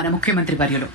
మన ముఖ్యమంత్రి వర్యులు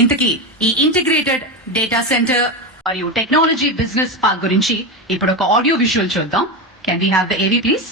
ఇంతకీ ఈ ఇంటిగ్రేటెడ్ డేటా సెంటర్ మరియు టెక్నాలజీ బిజినెస్ పార్క్ గురించి ఇప్పుడు ఒక ఆడియో విజువల్ చూద్దాం. కెన్ వి హావ్ ద ఏవీ please?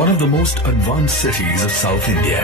One of the most advanced cities of South India,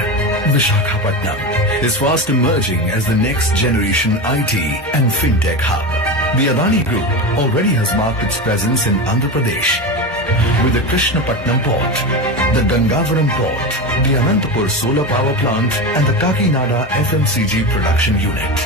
Visakhapatnam, is fast emerging as the next generation IT and fintech hub. The Adani Group already has marked its presence in Andhra Pradesh with the Krishnapatnam port, the Gangavaram port, the Anantapur solar power plant and the Kakinada FMCG production unit.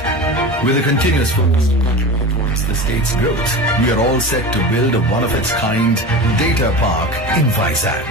With a continuous focus to contribute towards the state's growth, we are all set to build a one-of-its-kind data park in Vizag.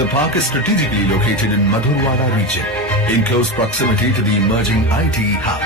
The park is strategically located in Madhurwada region, in close proximity to the emerging IT hub.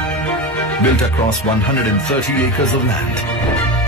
Built across 130 acres of land,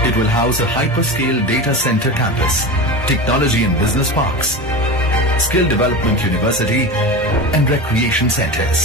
it will house a hyperscale data center campus, technology and business parks, skill development university, and recreation centers.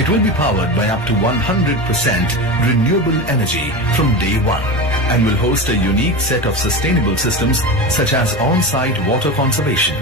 It will be powered by up to 100% renewable energy from day one and will host a unique set of sustainable systems such as on-site water conservation,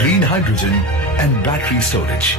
green hydrogen, and battery storage.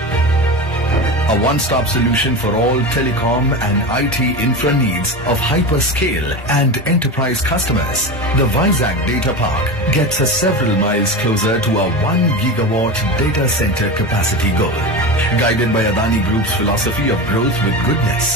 A one-stop solution for all telecom and IT infra needs of hyperscale and enterprise customers. The Vizag Data Park gets us several miles closer to our 1 gigawatt data center capacity goal. Guided by Adani Group's philosophy of growth with goodness,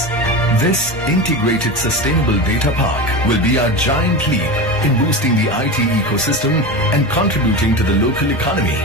this integrated sustainable data park will be our giant leap in boosting the IT ecosystem and contributing to the local economy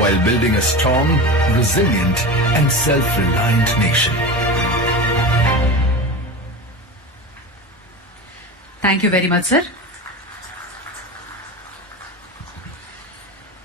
while building a strong, resilient and self-reliant nation. Thank you very much, sir.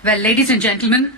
Well, ladies and gentlemen,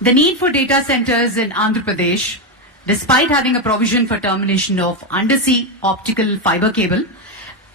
the need for data centers in Andhra Pradesh, despite having a provision for termination of undersea optical fiber cable,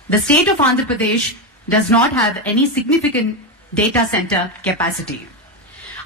the state of Andhra Pradesh does not have any significant data center capacity.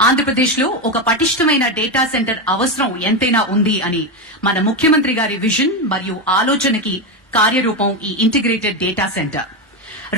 Andhra Pradesh లో ఒక పటిష్టమైన data centre అవసరం ఎంతైనా ఉంది అని మన ముఖ్యమంత్రి గారి విజన్ మరియు ఆలోచనకి కార్యరూపం ఈ ఇంటిగ్రేటెడ్ డేటా సెంటర్.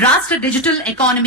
రాష్ట్ర డిజిటల్ ఎకానమీ